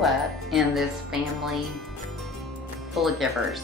grew up in this family full of givers.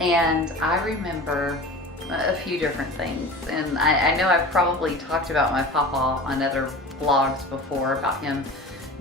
And I remember a few different things. And I know I've probably talked about my papa on other vlogs before about him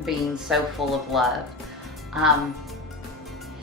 being so full of love.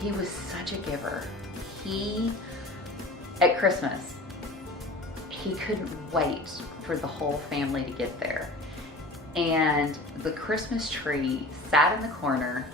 He was such a giver. At Christmas, he couldn't wait for the whole family to get there. And the Christmas tree sat in the corner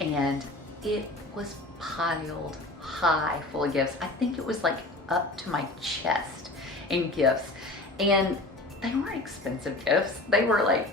and it was piled high full of gifts. I think it was like up to my chest in gifts. And they weren't expensive gifts. They were like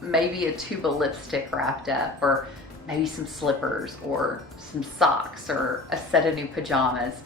maybe a tube of lipstick wrapped up, or maybe some slippers or some socks or a set of new pajamas.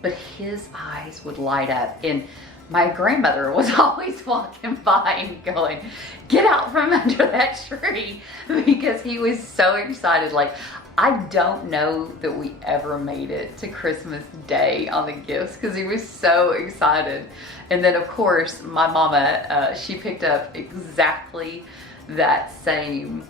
But his eyes would light up, and my grandmother was always walking by and going, "Get out from under that tree," because he was so excited. Like, I don't know that we ever made it to Christmas Day on the gifts because he was so excited. And then of course my mama, she picked up exactly that same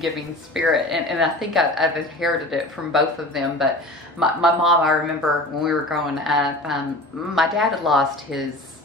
giving spirit, and I think I've inherited it from both of them. But my mom, I remember when we were growing up, my dad had lost his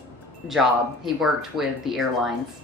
job. He worked with the airlines,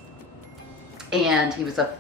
and he was a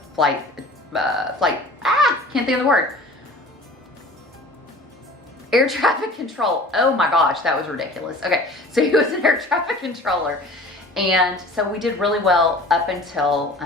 can't think of the word. Air traffic control. Oh my gosh, that was ridiculous. Okay, so he was an air traffic controller. And so we did really well up until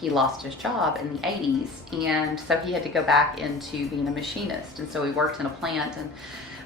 he lost his job in the 80s. And so he had to go back into being a machinist. And so we worked in a plant. And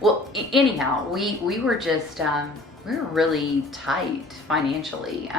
well, anyhow, we were just, we were really tight financially.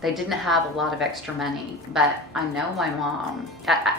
They didn't have a lot of extra money, but I know my mom,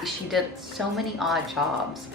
she did so many odd jobs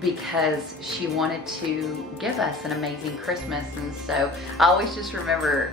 because she wanted to give us an amazing Christmas. And so I always just remember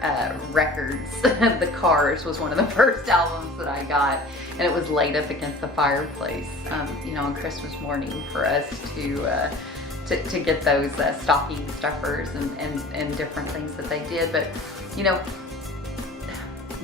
records. The Cars was one of the first albums that I got, and it was laid up against the fireplace, you know, on Christmas morning for us to get those stocking stuffers and different things that they did. But, you know,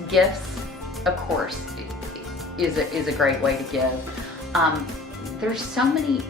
gifts, of course, is a great way to give. There's so many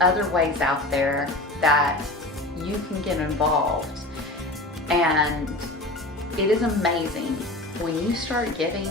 other ways out there that you can get involved, and it is amazing when you start giving.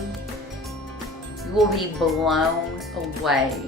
You will be blown away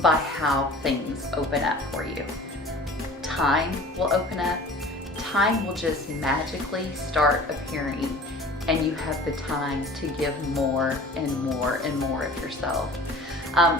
by how things open up for you. Time will open up. Time will just magically start appearing, and you have the time to give more and more and more of yourself.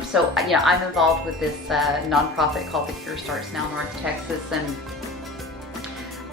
So, you know, I'm involved with this nonprofit called The Cure Starts Now North Texas, and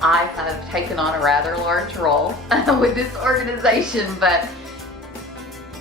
I have taken on a rather large role with this organization, but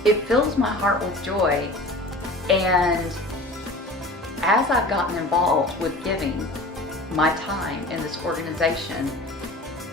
it fills my heart with joy. And as I've gotten involved with giving my time in this organization,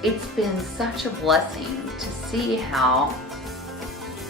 it's been such a blessing to see how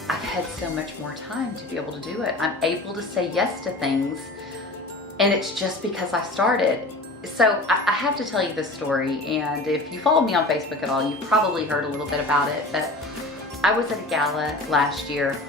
I've had so much more time to be able to do it. I'm able to say yes to things, and it's just because I started. So I have to tell you this story, and if you follow me on Facebook at all, you've probably heard a little bit about it, but I was at a gala last year,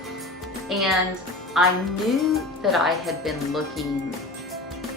and I knew that I had been looking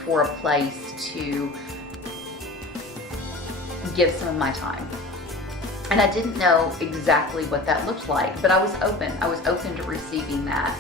for a place to give some of my time. And I didn't know exactly what that looked like, but I was open. I was open to receiving that.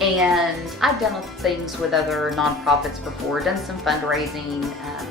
And I've done things with other nonprofits before, done some fundraising,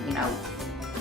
you know,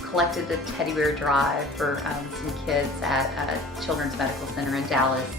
collected a teddy bear drive for some kids at a Children's Medical Center in Dallas.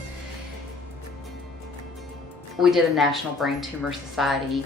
We did a National Brain Tumor Society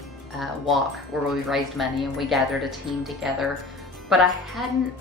walk where we raised money and we gathered a team together. But I hadn't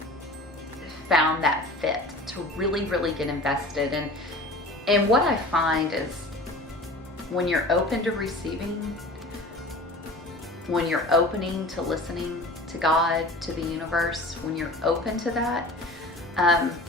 found that fit to really get invested. And what I find is when you're open to receiving, when you're opening to listening to God, to the universe, when you're open to that,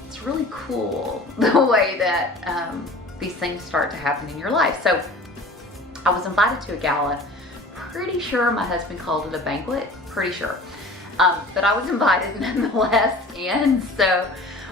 it's really cool the way that these things start to happen in your life. So I was invited to a gala. Pretty sure my husband called it a banquet, pretty sure. But I was invited nonetheless, and so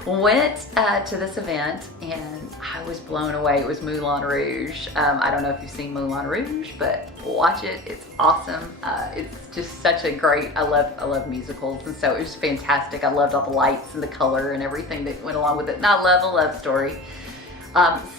Went to this event and I was blown away. It was Moulin Rouge. I don't know if you've seen Moulin Rouge, but watch it. It's awesome. It's just such a great, I love musicals, and so it was fantastic. I loved all the lights and the color and everything that went along with it. And I love a love story.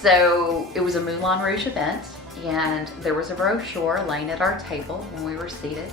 So it was a Moulin Rouge event, and there was a brochure laying at our table when we were seated.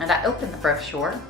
And I opened the brochure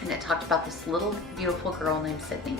and it talked about this little beautiful girl named Sydney,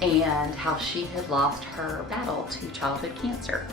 and how she had lost her battle to childhood cancer.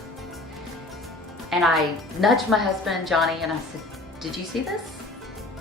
And I nudged my husband, Johnny, and I said, "Did you see this?"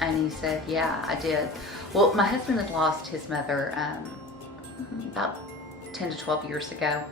And he said, "Yeah, I did." Well, my husband had lost his mother about 10 to 12 years ago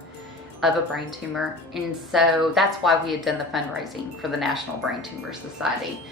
of a brain tumor. And so that's why we had done the fundraising for the National Brain Tumor Society.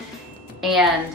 And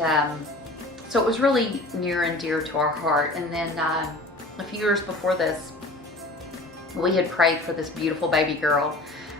so it was really near and dear to our heart. And then a few years before this, we had prayed for this beautiful baby girl.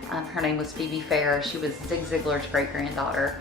Her name was Phoebe Fair. She was Zig Ziglar's great-granddaughter.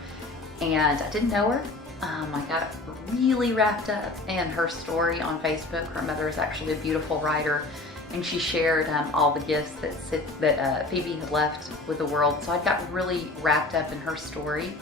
And I didn't know her. I got really wrapped up in her story on Facebook. Her mother is actually a beautiful writer, and she shared all the gifts that Phoebe had left with the world. So I got really wrapped up in her story,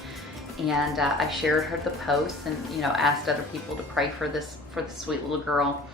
and I shared her the posts, and asked other people to pray for this sweet little girl.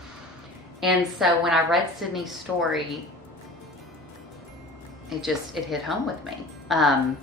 And so when I read Sydney's story, it hit home with me. I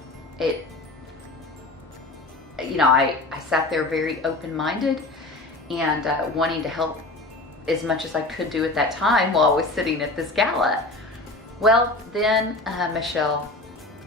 sat there very open-minded and wanting to help as much as I could do at that time while I was sitting at this gala. Well, then Michelle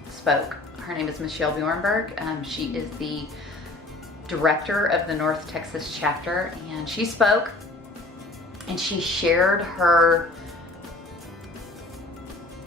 spoke. Her name is Michelle Bjornberg. She is the director of the North Texas chapter, and she spoke and she shared her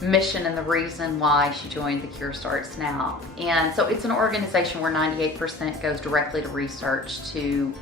mission and the reason why she joined The Cure Starts Now. And so it's an organization where 98% goes directly to research to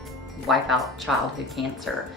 wipe out childhood cancer.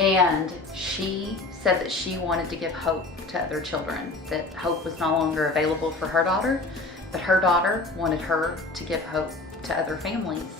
And she said that she wanted to give hope to other children, that hope was no longer available for her daughter, but her daughter wanted her to give hope to other families.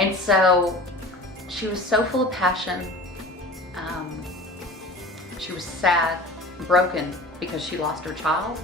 And so she was so full of passion. She was sad, broken, because she lost her child,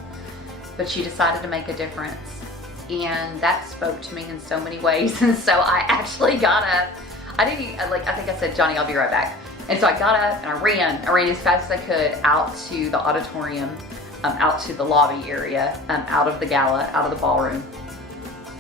but she decided to make a difference. And that spoke to me in so many ways. And so I actually got up. I think I said, "Johnny, I'll be right back." And so I got up and I ran as fast as I could out to the auditorium, out to the lobby area, out of the gala, out of the ballroom.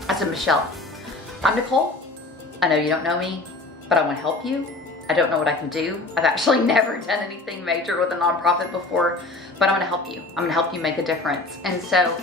I said, "Michelle, I'm Nicole. I know you don't know me, but I want to help you. I don't know what I can do. I've actually never done anything major with a nonprofit before, but I'm going to help you. I'm going to help you make a difference." And so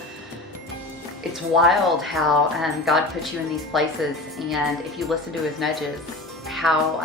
it's wild how God puts you in these places, and if you listen to his nudges, how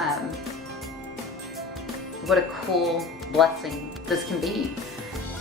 what a cool blessing this can be,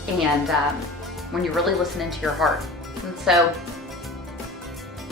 and when you really listen into your heart. And so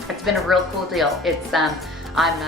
it's been a real cool deal. It's I'm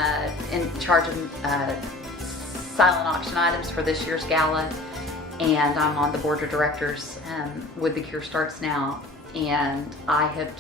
in charge of silent auction items for this year's gala, and I'm on the board of directors with The Cure Starts Now. And I have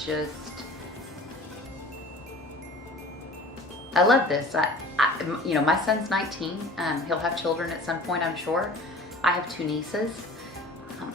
I love this. My son's 19. He'll have children at some point, I'm sure. I have 2 nieces.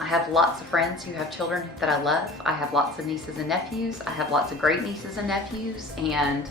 I have lots of friends who have children that I love. I have lots of nieces and nephews. I have lots of great nieces and nephews, and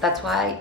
that's why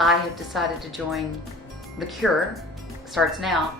I have decided to join The Cure Starts Now.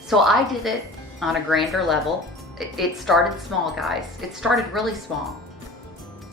So I did it on a grander level. It started small, guys. It started really small.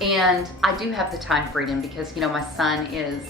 And I do have the time freedom because, my son is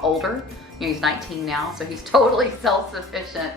older. He's 19 now, so he's totally self-sufficient.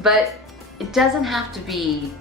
But it doesn't have to be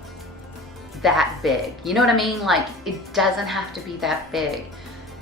that big. You know what I mean? Like, it doesn't have to be that big.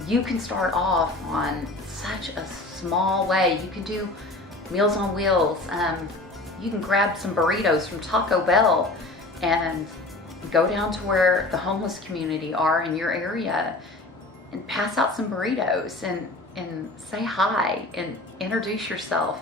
You can start off on such a small way. You can do Meals on Wheels. You can grab some burritos from Taco Bell and go down to where the homeless community are in your area and pass out some burritos and say hi and introduce yourself.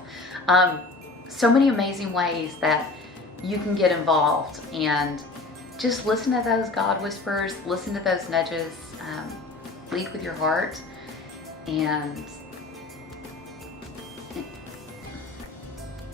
So many amazing ways that you can get involved, and just listen to those God whispers, listen to those nudges, lead with your heart, and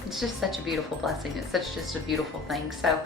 it's just such a beautiful blessing. It's just a beautiful thing. So,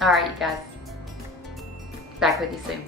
all right, you guys, back with you soon.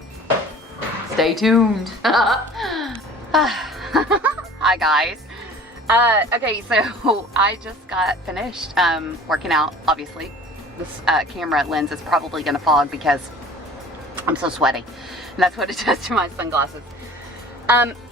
Stay tuned. Hi guys. Okay, so I just got finished working out. Obviously, this camera lens is probably gonna fog because I'm so sweaty. And that's what it does to my sunglasses.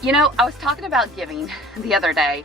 You know, I was talking about giving the other day,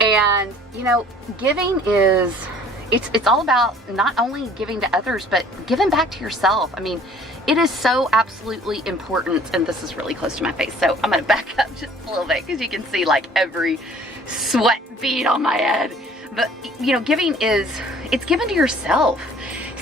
and you know, giving is, it's all about not only giving to others, but giving back to yourself. I mean, it is so absolutely important, and this is really close to my face, so I'm gonna back up just a little bit because you can see like every sweat bead on my head. But you know, giving is, it's given to yourself.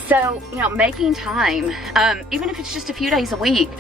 So, you know, making time, even if it's just a few days a week,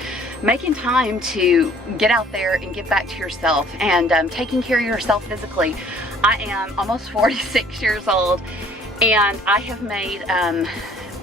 making time to get out there and give back to yourself and taking care of yourself physically. I am almost 46 years old, and I have made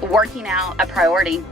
working out a priority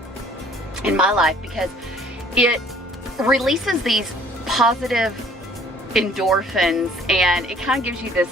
in my life because it releases these positive endorphins, and it kind of gives you this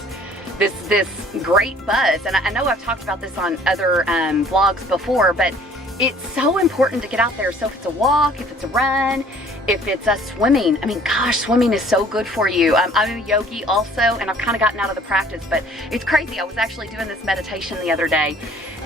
great buzz. And I know I've talked about this on other vlogs before, but it's so important to get out there. So if it's a walk, if it's a run, if it's a swimming, I mean, gosh, swimming is so good for you. I'm a yogi also, and I've kind of gotten out of the practice, but it's crazy. I was actually doing this meditation the other day,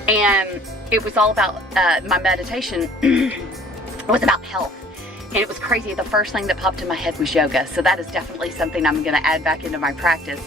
and it was all about, my meditation was about health. And it was crazy. The first thing that popped in my head was yoga. So that is definitely something I'm going to add back into my practice.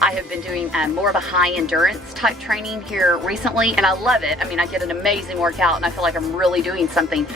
I have been doing more of a high endurance type training here recently, and I love it. I mean, I get an amazing workout and I feel like I'm really doing something.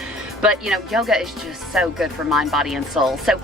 But you know, yoga is just so good for mind, body, and soul. So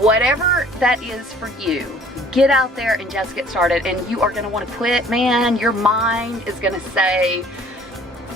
whatever that is for you, get out there and just get started. And you are going to want to quit, man. Your mind is going to say,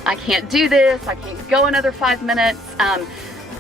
I can't do this. I can't go another 5 minutes.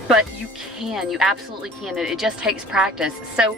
But you can, you absolutely can. It just takes practice. So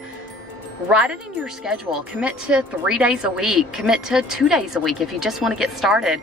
write it in your schedule. Commit to 3 days a week. Commit to 2 days a week if you just want to get started.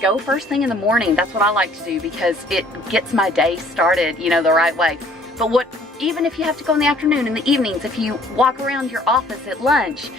Go first thing in the morning. That's what I like to do because it gets my day started, you know, the right way. But even if you have to go in the afternoon, in the evenings, if you walk around your office at lunch,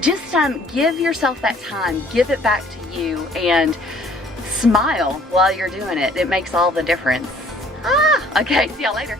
just give yourself that time. Give it back to you and smile while you're doing it. It makes all the difference. Okay, see y'all later.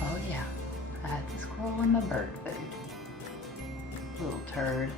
Oh yeah, I had the squirrel in my bird food. Little turd.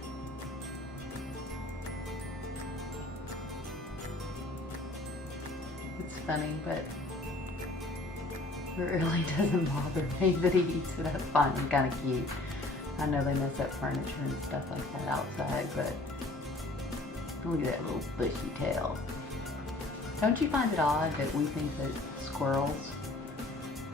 It's funny, but it really doesn't bother me that he eats it. That's fine. It's kind of cute. I know they mess up furniture and stuff like that outside, but look at that little bushy tail. Don't you find it odd that we think that squirrels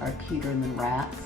are cuter than rats?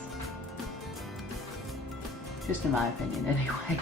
Just in my opinion, anyway.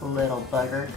Little bugger.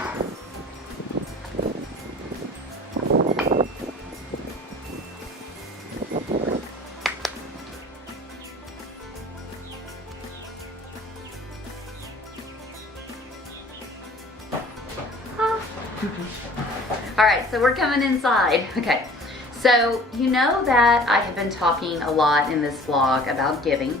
All right, so we're coming inside. Okay, so you know that I have been talking a lot in this vlog about giving,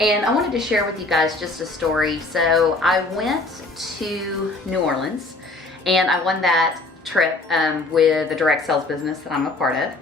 and I wanted to share with you guys just a story. So I went to New Orleans, and I won that trip with the direct sales business that I'm a part of.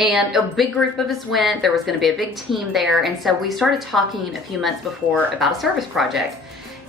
And a big group of us went. There was going to be a big team there, and so we started talking a few months before about a service project.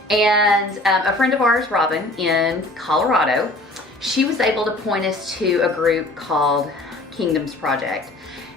And a friend of ours, Robin, in Colorado, she was able to point us to a group called Kingdoms Project.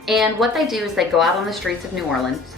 And what they do is they go out on the streets of New Orleans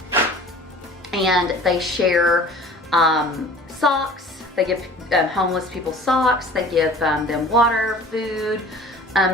and they share socks. They give homeless people socks. They give them water, food.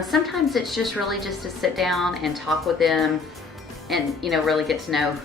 Sometimes it's just really just to sit down and talk with them and, you know, really get to know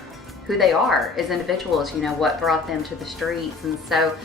who they are as individuals, you know, what brought them to the streets. And so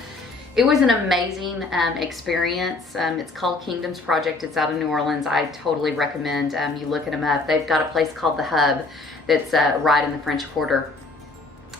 it was an amazing experience. It's called Kingdoms Project. It's out of New Orleans. I totally recommend you looking them up. They've got a place called The Hub that's right in the French Quarter,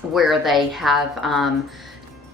where they have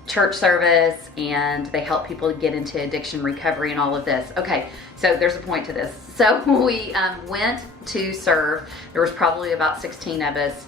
church service and they help people get into addiction recovery and all of this. Okay, so there's a point to this. So we went to serve. There was probably about 16 of us.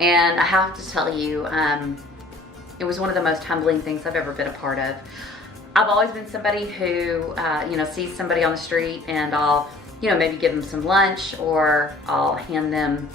And I have to tell you, it was one of the most humbling things I've ever been a part of. I've always been somebody who, sees somebody on the street and I'll, maybe give them some lunch or I'll hand them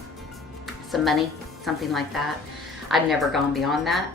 some money, something like that. I'd never gone beyond that.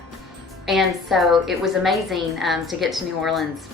And so it was amazing to get to New Orleans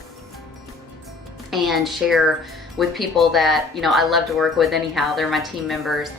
and share with people that, I love to work with anyhow. They're my team members.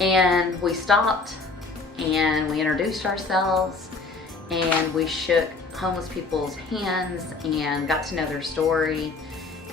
And we stopped and we introduced ourselves and we shook homeless people's hands and got to know their story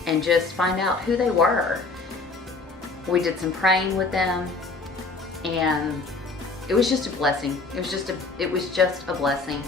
and just find out who they were. We did some praying with them and it was just a blessing. It was just a blessing.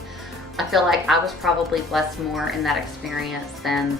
I feel like I was probably blessed more in that experience than,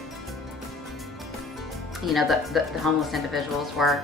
the homeless individuals were.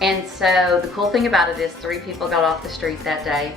And so the cool thing about it is 3 people got off the street that day,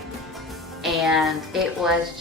and it was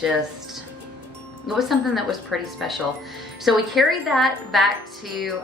something that was pretty special. So we carried that back to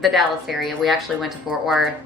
the Dallas area. We actually went to Fort Worth,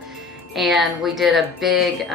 and we did a big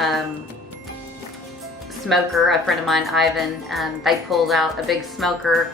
smoker. A friend of mine, Ivan, they pulled out a big smoker,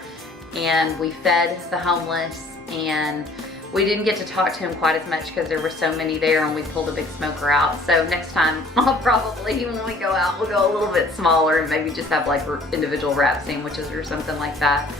and we fed the homeless, and we didn't get to talk to him quite as much because there were so many there and we pulled a big smoker out. So next time I'll probably, when we go out, we'll go a little bit smaller and maybe just have like individual wrap sandwiches or something like that.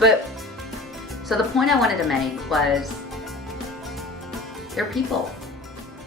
But, so the point I wanted to make was, they're people,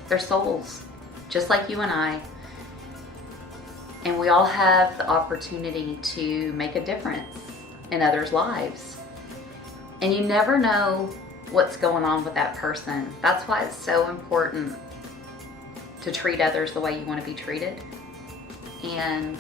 they're souls, just like you and I. And we all have the opportunity to make a difference in others' lives. And you never know what's going on with that person. That's why it's so important to treat others the way you want to be treated. And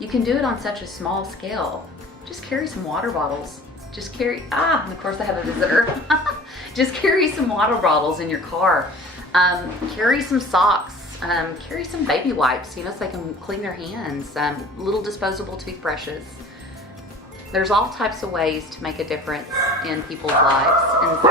you can do it on such a small scale. Just carry some water bottles. And of course I have a visitor. Just carry some water bottles in your car. Carry some socks. Carry some baby wipes, so they can clean their hands. Little disposable toothbrushes. There's all types of ways to make a difference in people's lives.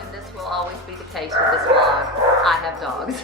And this will always be the case with this vlog. I have dogs.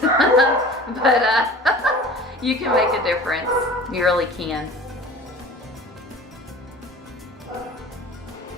But you can make a difference. You really can.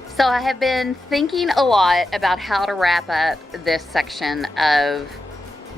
So I have been thinking a lot about how to wrap up this section of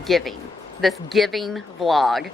giving, this giving vlog.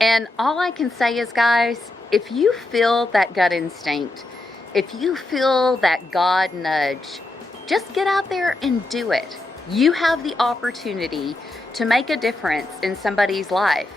And all I can say is, guys, if you feel that gut instinct, if you feel that God nudge, just get out there and do it. You have the opportunity to make a difference in somebody's life.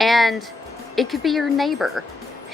And it could be your neighbor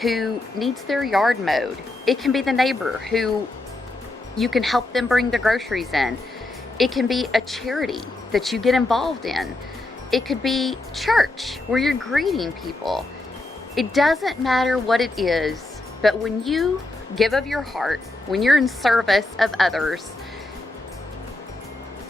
who needs their yard mowed. It can be the neighbor who you can help them bring the groceries in. It can be a charity that you get involved in. It could be church where you're greeting people. It doesn't matter what it is, but when you give of your heart, when you're in service of others,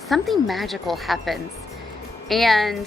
something magical happens. And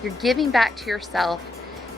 you're giving back to yourself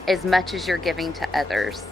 as much as you're giving to others.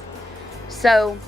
So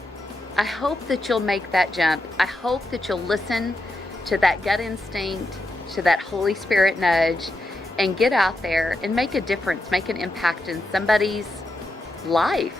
I hope that you'll make that jump. I hope that you'll listen to that gut instinct, to that Holy Spirit nudge, and get out there and make a difference, make an impact in somebody's life,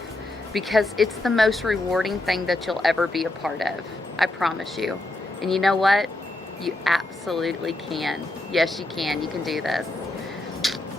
because it's the most rewarding thing that you'll ever be a part of. I promise you. And you know what? You absolutely can. Yes, you can. You can do this.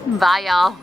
Bye, y'all.